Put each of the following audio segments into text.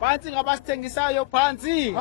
Phansi ngabasithengisayo phansi.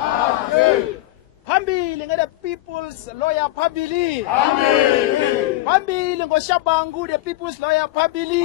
Phambili ngeke people's lawyer phambili. Phambili ngoshabangu the people's lawyer phambili.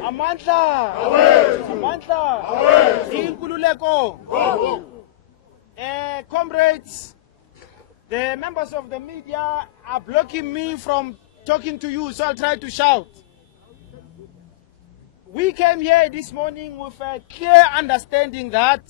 Amandla. Amandla. Inkululeko. Comrades, the members of the media are blocking me from talking to you, so I'll try to shout. We came here this morning with a clear understanding that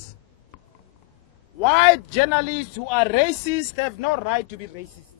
white journalists who are racist have no right to be racist.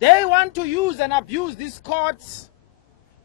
They want to use and abuse these courts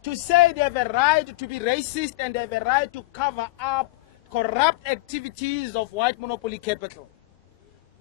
to say they have a right to be racist and they have a right to cover up corrupt activities of white monopoly capital.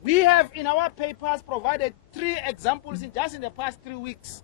We have in our papers provided 3 examples just in the past 3 weeks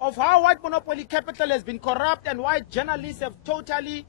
of how white monopoly capital has been corrupt and white journalists have totally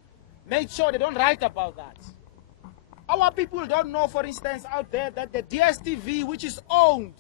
made sure they don't write about that. Our people don't know, for instance, out there that the DSTV, which is owned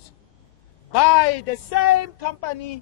by the same company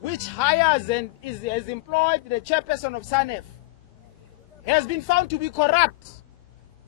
which hires and has employed the chairperson of Sanef, has been found to be corrupt.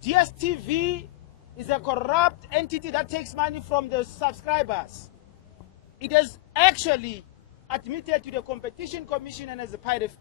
DSTV is a corrupt entity that takes money from the subscribers. It has actually admitted to the Competition Commission and has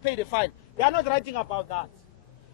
paid a fine. They are not writing about that.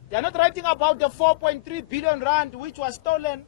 They are not writing about the 4.3 billion rand which was stolen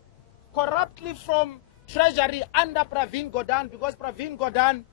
corruptly from Treasury under Pravin Gordhan, because Pravin Gordhan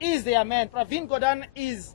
is their man. Pravin Gordhan is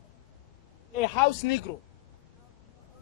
a house Negro.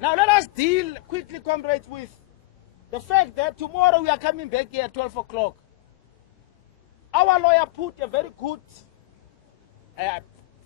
Now let us deal quickly, comrades, with the fact that tomorrow we are coming back here at 12 o'clock. Our lawyer put a very good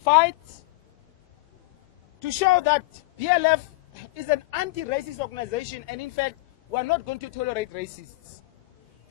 fight to show that BLF is an anti-racist organization, and in fact, we are not going to tolerate racists.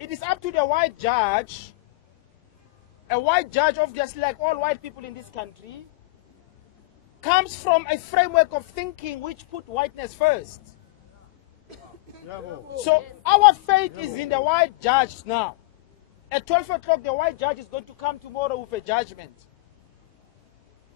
It is up to the white judge, a white judge, obviously like all white people in this country, comes from a framework of thinking which put whiteness first. So our faith is in the white judge now. At 12 o'clock, the white judge is going to come tomorrow with a judgment.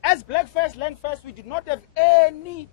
As Black First, Land First, we did not have any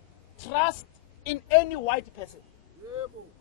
trust in any white person.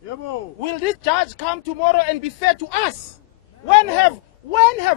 Will this judge come tomorrow and be fair to us? When have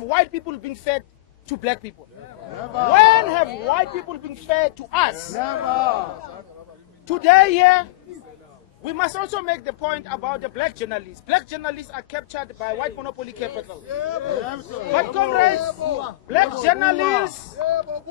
white people been fair to black people? When have white people been fair to us? Today here, we must also make the point about the black journalists. Black journalists are captured by white monopoly capital. But comrades, black journalists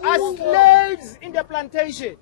are slaves in the plantation.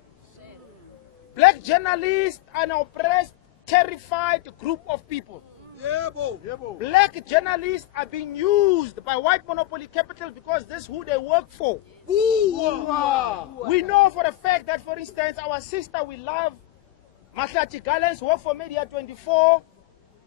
Black journalists are an oppressed, terrified group of people. Black journalists are being used by white monopoly capital because that's who they work for. We know for a fact that, for instance, our sister we love, Mahlati Gallens, work for Media 24,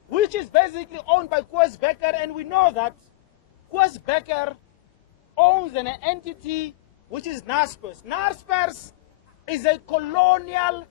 which is basically owned by Koos Becker, and we know that Koos Becker owns an entity which is Naspers. Naspers is a colonial,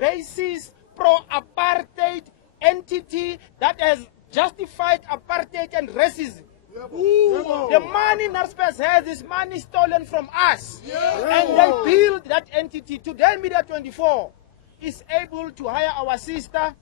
racist, pro-apartheid entity that has justified apartheid and racism. The money Naspers has is money stolen from us. And they build that entity. Today, Media 24 is able to hire our sister,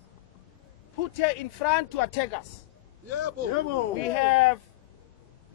put her in front to attack us. We have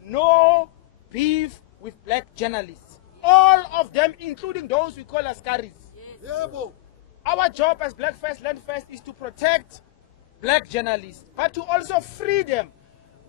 no beef with black journalists. All of them, including those we call Askaris. Our job as Black First, Land First is to protect black journalists, but to also free them.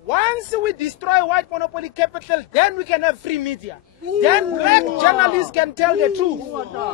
Once we destroy white monopoly capital, then we can have free media. Then black journalists can tell the truth.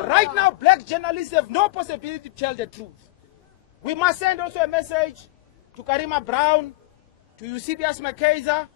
Right now, black journalists have no possibility to tell the truth. We must send also a message to Karima Brown, to Eusebius Makeza,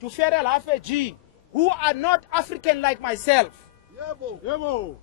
to Ferrell Hafeji, who are not African like myself.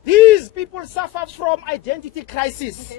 These people suffer from identity crisis.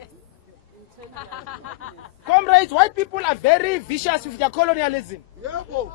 Comrades, white people are very vicious with their colonialism.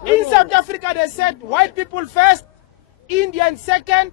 In South Africa, they said white people first, Indians second,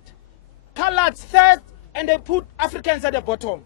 coloureds third, and they put Africans at the bottom.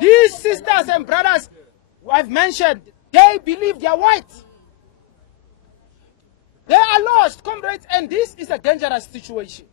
These sisters and brothers I've mentioned, they believe they are white. They are lost, comrades, and this is a dangerous situation.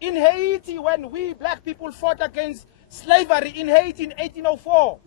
In Haiti, when we black people fought against slavery in Haiti in 1804,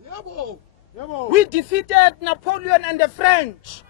We defeated Napoleon and the French,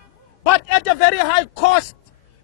but at a very high cost,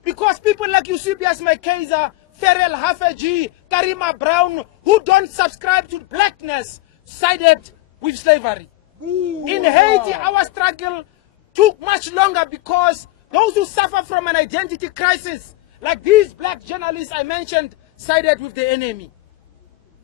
because people like Eusebius Mckenzie, Ferrell Hafeji, Karima Brown, who don't subscribe to blackness, sided with slavery. In Haiti, our struggle took much longer because those who suffer from an identity crisis, like these black journalists I mentioned, sided with the enemy.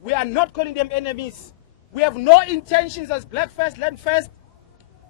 We are not calling them enemies. We have no intentions as Black First, Land First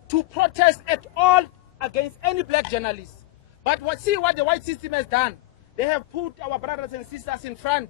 to protest at all against any black journalist. But see what the white system has done. They have put our brothers and sisters in front.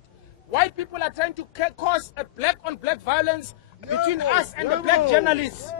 White people are trying to cause a black-on-black violence between us and the black journalists.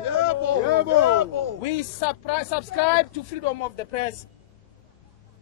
We subscribe to freedom of the press.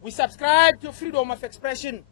We subscribe to freedom of expression.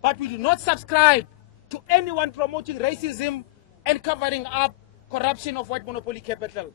But we do not subscribe to anyone promoting racism and covering up corruption of white monopoly capital.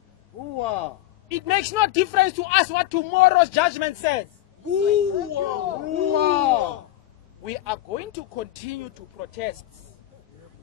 It makes no difference to us what tomorrow's judgment says. We are going to continue to protest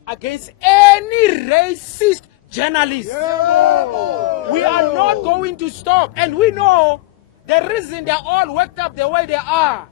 against any racist journalist. We are not going to stop. And we know the reason they're all worked up the way they are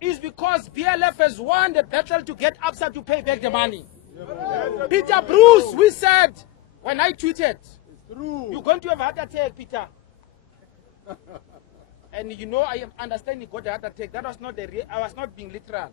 is because BLF has won the battle to get ABSA to pay back the money. Peter Bruce, we said, when I tweeted, you're going to have a heart attack, Peter. And you know, I understand you got a heart attack. That was not I was not being literal.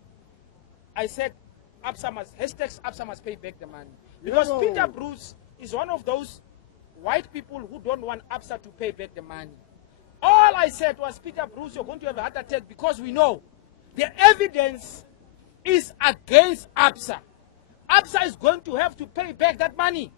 I said, ABSA must pay back the money. Because Peter Bruce is one of those white people who don't want ABSA to pay back the money. All I said was, Peter Bruce, you're going to have a heart attack because we know the evidence is against ABSA. ABSA is going to have to pay back that money.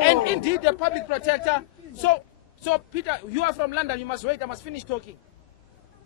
And indeed, the public protector. So Peter, you are from London. You must wait. I must finish talking.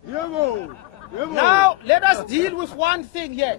Now, let us deal with one thing here.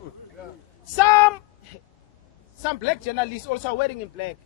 Some black journalists also are wearing in black.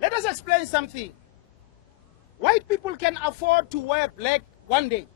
Let us explain something. White people can afford to wear black one day.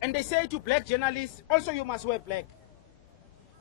And they say to black journalists, also you must wear black.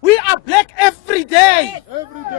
We are black every day.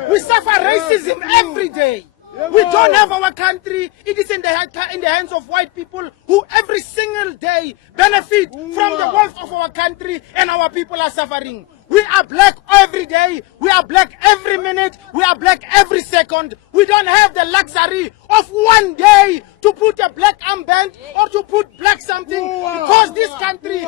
We suffer racism every day. We don't have our country. It is in the hands of white people who every single day benefit from the wealth of our country, and our people are suffering. We are black every day. We are black every minute. We are black every second. We don't have the luxury of one day to put a black armband or to put black something because this country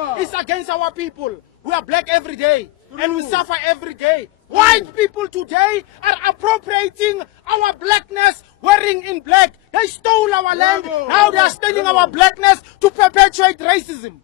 is against our people. We are black every day and we suffer every day. White people today are appropriating our blackness, wearing in black. They stole our land. Now they are stealing our blackness to perpetuate racism.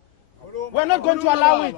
We're not going to allow it.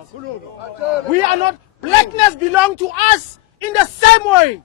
We are not. Blackness belongs to us in the same way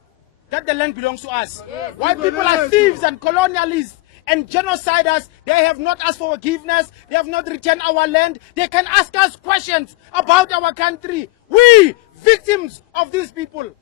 that the land belongs to us. White people are thieves and colonialists and genociders. They have not asked for forgiveness. They have not returned our land. They can ask us questions about our country. We, victims of these people,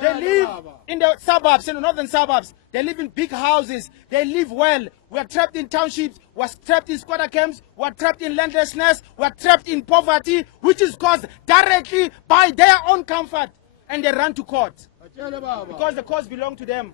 they live in the suburbs, in the northern suburbs. They live in big houses. They live well. We are trapped in townships. We are trapped in squatter camps. We are trapped in landlessness. We are trapped in poverty, which is caused directly by their own comfort. And they run to court because the courts belong to them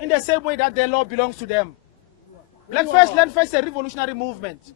in the same way that their law belongs to them. Black First, Land First is a revolutionary movement.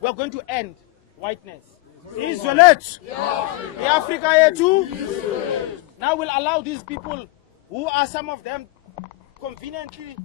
We are going to end whiteness. Isolate. The Africa here too. Now we'll allow these people, who are some of them conveniently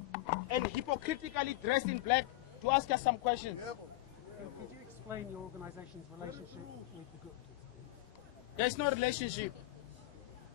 and hypocritically dressed in black, to ask us some questions. Could you explain your organization's relationship with the Guptas? There is no relationship.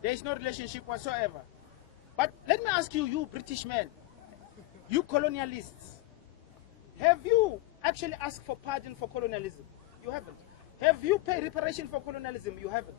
There is no relationship whatsoever. But let me ask you, you British men, you colonialists, have you actually asked for pardon for colonialism? You haven't. Have you paid reparation for colonialism? You haven't.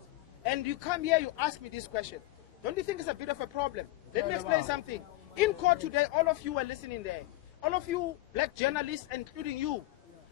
And you come here, you ask me this question. Don't you think it's a bit of a problem? Let me explain something. In court today, all of you are listening there. All of you black journalists, including you,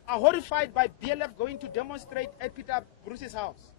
are horrified by BLF going to demonstrate at Peter Bruce's house.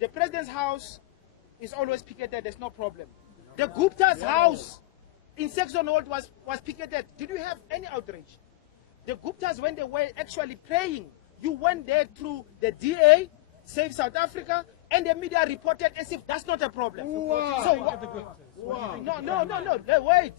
The president's house is always picketed, there's no problem. The Gupta's house in Saxon Old was picketed. Did you have any outrage? The Guptas, when they were actually praying, you went there through the DA, Save South Africa, and the media reported as if that's not a problem. So no, wait.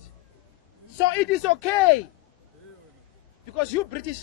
So it is okay. Because you British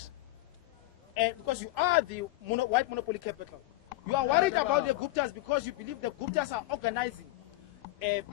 because you are the white monopoly capital. You are worried about the Guptas because you believe the Guptas are organizing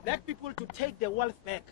black people to take their wealth back.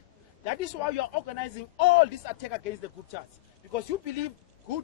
That is why you are organizing all this attack against the Guptas. Because you believe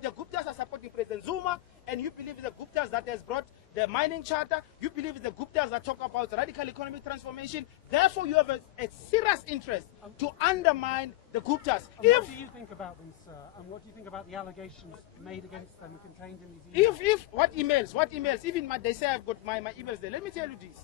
the Guptas are supporting President Zuma, and you believe the Guptas that has brought the mining charter, you believe the Guptas that talk about radical economic transformation. Therefore, you have a serious interest to undermine the Guptas. And what do you think about them, sir? And what do you think about the allegations made against them contained in these emails? What emails? Even they say I've got my emails there. Let me tell you this.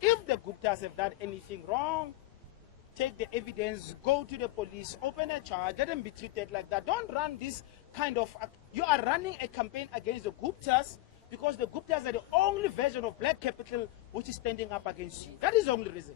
If the Guptas have done anything wrong, take the evidence, go to the police, open a charge, let them be treated like that. Don't run this kind of... You are running a campaign against the Guptas because the Guptas are the only version of black capital which is standing up against you. That is the only reason.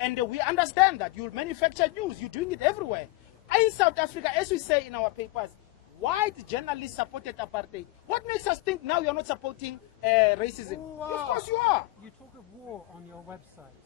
And we understand that. You'll manufacture news. You're doing it everywhere. In South Africa, as we say in our papers, white journalists supported apartheid. What makes us think now you're not supporting racism? Of course you are. You talk of war on your website.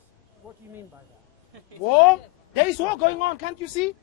What do you mean by that? War? There is war going on, can't you see?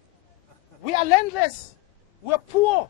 We are landless. We're poor.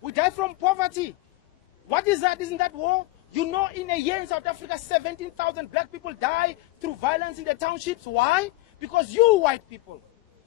We die from poverty. What is that? Isn't that war? You know, in a year in South Africa, 17,000 black people die through violence in the townships. Why? Because you white people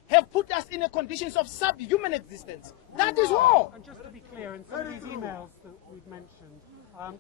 have put us in a conditions of subhuman existence. That is war. And just to be clear, in some of these emails that we've mentioned,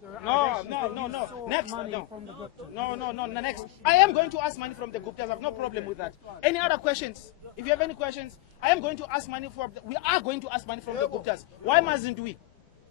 there No. are next, from the Guptas. Next. I am going to ask money from the Guptas. I have no problem with that. Any other questions? If you have any questions, I am going to ask money from. We are going to ask money from the Guptas. Why mustn't we?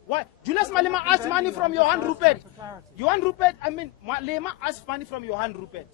Why? Julius Malema asked money from Johan Rupert. Johan Rupert, Malema asked money from Johan Rupert.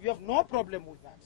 You have no problem with that.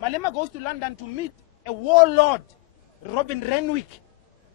Malema goes to London to meet a warlord, Robin Renwick.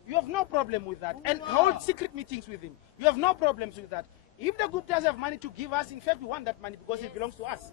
You have no problem with that. And hold secret meetings with him. You have no problems with that. If the Guptas have money to give us, in fact, we want that money because it belongs to us.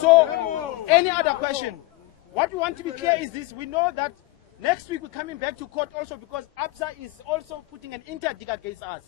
So, any other question? What we want to be clear is this. We know that next week we're coming back to court also because ABSA is also putting an interdict against us.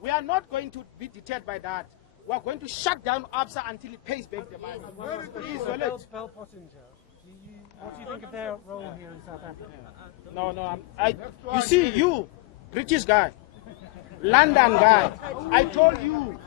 We are not going to be deterred by that. We are going to shut down ABSA until it pays back the money. Bell Pottinger. What do you think of their role here in South Africa? No, you see, you, British guy, London guy, I told you,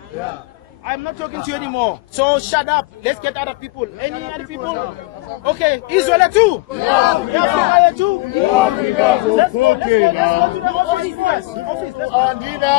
I'm not talking to you anymore. So shut up. Let's get other people. Any other people? Okay, Israel too? Africa too? Let's go to the office first.